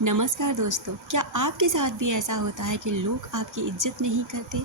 नमस्कार दोस्तों, क्या आपके साथ भी ऐसा होता है कि लोग आपकी इज़्ज़त नहीं करते,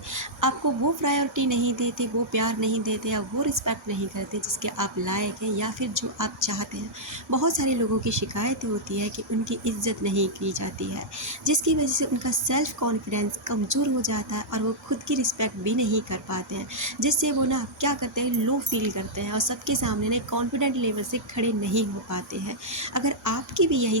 आपको वो प्रायोरिटी नहीं देते, वो प्यार नहीं देते या वो रिस्पेक्ट नहीं करते जिसके आप लायक हैं या फिर जो आप चाहते हैं। बहुत सारे लोगों की शिकायत होती है कि उनकी इज़्ज़त नहीं की जाती है, जिसकी वजह से उनका सेल्फ़ कॉन्फिडेंस कमज़ोर हो जाता है और वो खुद की रिस्पेक्ट भी नहीं कर पाते हैं, जिससे वो ना क्या करते हैं, लो फ़ील करते हैं और सबके सामने ना कॉन्फिडेंट लेवल से खड़े नहीं हो पाते हैं। अगर आपकी भी यही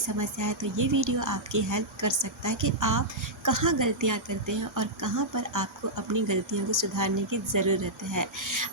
समस्या है तो ये वीडियो आपकी हेल्प कर सकता है कि आप कहाँ गलतियाँ करते हैं और कहाँ पर आपको अपनी गलतियों को सुधारने की ज़रूरत है।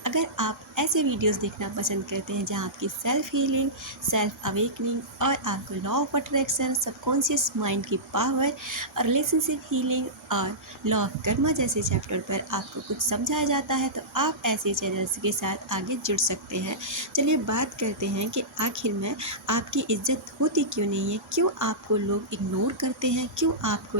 अगर आप ऐसे वीडियोस देखना पसंद करते हैं जहाँ आपकी सेल्फ हीलिंग, सेल्फ अवेकनिंग और आपको law of attraction, subconscious mind की पावर और रिलेशनशिप हीलिंग और लॉ ऑफ कर्मा जैसे चैप्टर पर आपको कुछ समझाया जाता है तो आप ऐसे चैनल्स के साथ आगे जुड़ सकते हैं। चलिए बात करते हैं कि आखिर में आपकी इज़्ज़त होती क्यों नहीं है, क्यों आपको लोग इग्नोर करते हैं, क्यों आपको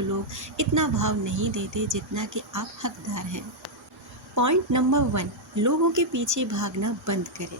लोग इतना भाव नहीं देते जितना कि आप हकदार हैं। पॉइंट नंबर 1, लोगों के पीछे भागना बंद करें।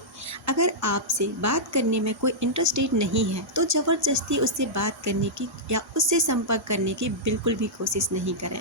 अगर आपसे बात करने में कोई इंटरेस्टेड नहीं है तो ज़बरदस्ती उससे बात करने की या उससे संपर्क करने की बिल्कुल भी कोशिश नहीं करें।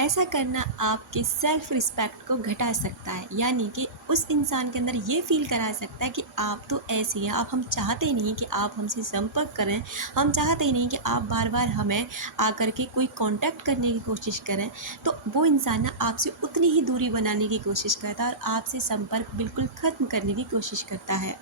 ऐसा करना आपके सेल्फ रिस्पेक्ट को घटा सकता है, यानी कि उस इंसान के अंदर ये फील करा सकता है कि आप तो ऐसी हैं, आप हम चाहते ही नहीं कि आप हमसे संपर्क करें, हम चाहते ही नहीं कि आप बार बार हमें आकर के कोई कांटेक्ट करने की कोशिश करें। तो वो इंसान ना आपसे उतनी ही दूरी बनाने की कोशिश करता है और आपसे संपर्क बिल्कुल ख़त्म करने की कोशिश करता है।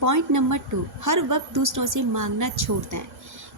पॉइंट नंबर 2, हर वक्त दूसरों से मांगना छोड़ दें।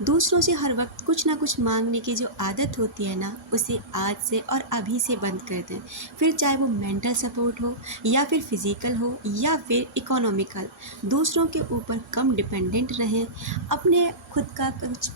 दूसरों से हर वक्त कुछ ना कुछ मांगने की जो आदत होती है ना, उसे आज से और अभी से बंद कर दें। फिर चाहे वो मेंटल सपोर्ट हो या फिर फिज़िकल हो या फिर इकोनॉमिकल। दूसरों के ऊपर कम डिपेंडेंट रहें, अपने खुद का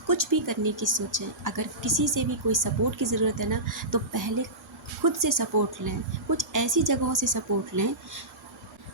कुछ भी करने की सोचें। अगर किसी से भी कोई सपोर्ट की ज़रूरत है ना, तो पहले खुद से सपोर्ट लें। कुछ ऐसी जगहों से सपोर्ट लें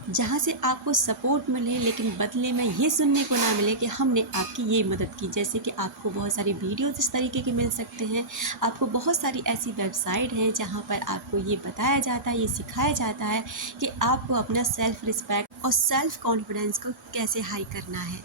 जहाँ से आपको सपोर्ट मिले, लेकिन बदले में ये सुनने को ना मिले कि हमने आपकी ये मदद की। जैसे कि आपको बहुत सारी वीडियोज़ इस तरीके के मिल सकते हैं, आपको बहुत सारी ऐसी वेबसाइट हैं जहाँ पर आपको ये बताया जाता है, ये सिखाया जाता है कि आपको अपना सेल्फ रिस्पेक्ट और सेल्फ कॉन्फिडेंस को कैसे हाई करना है।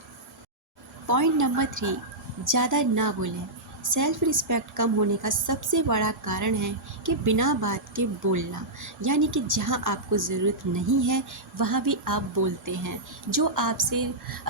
पॉइंट नंबर 3, ज़्यादा ना बोलें। सेल्फ रिस्पेक्ट कम होने का सबसे बड़ा कारण है कि बिना बात के बोलना, यानी कि जहाँ आपको ज़रूरत नहीं है वहाँ भी आप बोलते हैं। जो आपसे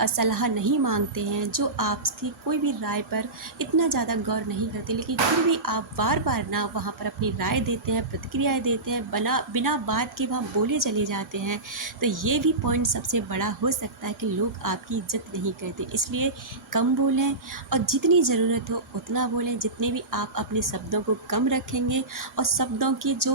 सलाह नहीं मांगते हैं, जो आपकी कोई भी राय पर इतना ज़्यादा गौर नहीं करते, लेकिन फिर भी आप बार बार ना वहाँ पर अपनी राय देते हैं, प्रतिक्रियाएँ देते हैं, बिना बात के वहाँ बोले चले जाते हैं। तो ये भी पॉइंट सबसे बड़ा हो सकता है कि लोग आपकी इज़्ज़त नहीं करते। इसलिए कम बोलें और जितनी ज़रूरत हो उतना बोलें। जितने भी आप अपने शब्दों को कम रखेंगे और शब्दों की जो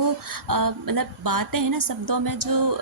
मतलब बातें हैं ना, शब्दों में जो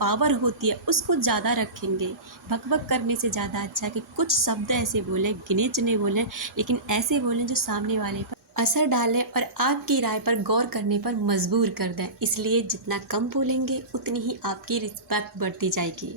पावर होती है उसको ज़्यादा रखेंगे। बक-बक करने से ज़्यादा अच्छा है कि कुछ शब्द ऐसे बोलें, गिने-चुने बोलें, लेकिन ऐसे बोलें जो सामने वाले पर असर डालें और आपकी राय पर गौर करने पर मजबूर कर दें। इसलिए जितना कम बोलेंगे उतनी ही आपकी रिस्पेक्ट बढ़ती जाएगी।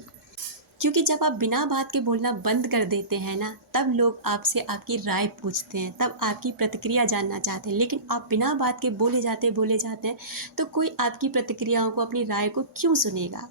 क्योंकि जब आप बिना बात के बोलना बंद कर देते हैं ना, तब लोग आपसे आपकी राय पूछते हैं, तब आपकी प्रतिक्रिया जानना चाहते हैं। लेकिन आप बिना बात के बोले जाते हैं, तो कोई आपकी प्रतिक्रियाओं को, अपनी राय को क्यों सुनेगा।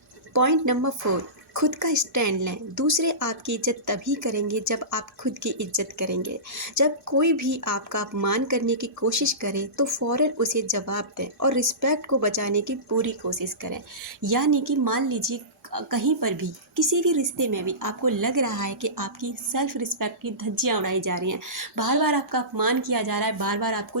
पॉइंट नंबर 4, खुद का स्टैंड लें। दूसरे आपकी इज्जत तभी करेंगे जब आप खुद की इज्जत करेंगे। जब कोई भी आपका अपमान करने की कोशिश करे तो फ़ौरन उसे जवाब दें और रिस्पेक्ट को बचाने की पूरी कोशिश करें। यानी कि मान लीजिए कहीं पर भी, किसी भी रिश्ते में भी आपको लग रहा है कि आपकी सेल्फ रिस्पेक्ट की धज्जियाँ उड़ाई जा रही हैं, बार बार आपका अपमान किया जा रहा है, बार बार आपको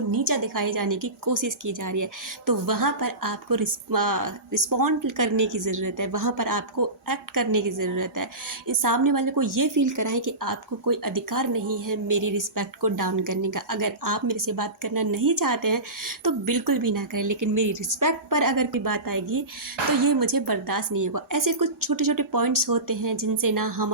नीचा दिखाए जाने की कोशिश की जा रही है, तो वहाँ पर आपको रिस्पॉन्ड करने की ज़रूरत है, वहाँ पर आपको एक्ट करने की ज़रूरत है। इस सामने वाले को ये फील कराएं कि आपको कोई अधिकार नहीं है मेरी रिस्पेक्ट को डाउन करने का। अगर आप मेरे से बात करना नहीं चाहते हैं तो बिल्कुल भी ना करें, लेकिन मेरी रिस्पेक्ट पर अगर कोई बात आएगी तो ये मुझे बर्दाश्त नहीं होगा। ऐसे कुछ छोटे छोटे पॉइंट्स होते हैं जिनसे ना हम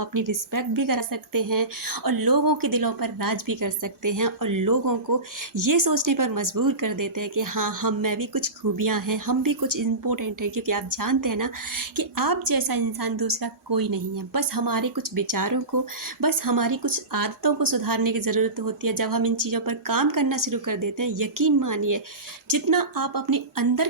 अपनी रिस्पेक्ट भी कर सकते हैं और लोगों के दिलों पर राज भी कर सकते हैं और लोगों को ये सोचने पर मजबूर कर देते हैं कि हाँ, हम में भी कुछ खूबियाँ हैं, हम भी कुछ इम्पोर्टेंट है। क्योंकि आप जानते हैं ना कि आप जैसा इंसान दूसरा कोई नहीं है। बस हमारे कुछ विचारों को, बस हमारी कुछ आदतों को सुधारने की ज़रूरत होती है। जब हम इन चीज़ों पर काम करना शुरू कर देते हैं, यकीन मानिए जितना आप अपने अंदर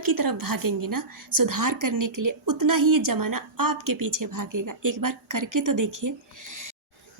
की तरफ भागेंगे ना सुधार करने के लिए, उतना ही ये ज़माना आपके पीछे भागेगा। एक बार करके तो देखिए।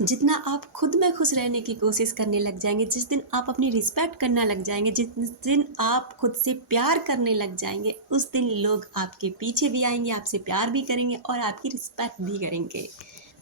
जितना आप खुद में खुश रहने की कोशिश करने लग जाएंगे, जिस दिन आप अपनी रिस्पेक्ट करना लग जाएंगे, जिस दिन आप खुद से प्यार करने लग जाएंगे, उस दिन लोग आपके पीछे भी आएंगे, आपसे प्यार भी करेंगे और आपकी रिस्पेक्ट भी करेंगे।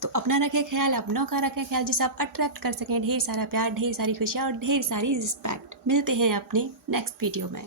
तो अपना रखें ख्याल, अपनों का रखें ख्याल, जिसे आप अट्रैक्ट कर सकें ढेर सारा प्यार, ढेर सारी खुशियाँ और ढेर सारी रिस्पेक्ट। मिलते हैं अपने नेक्स्ट वीडियो में।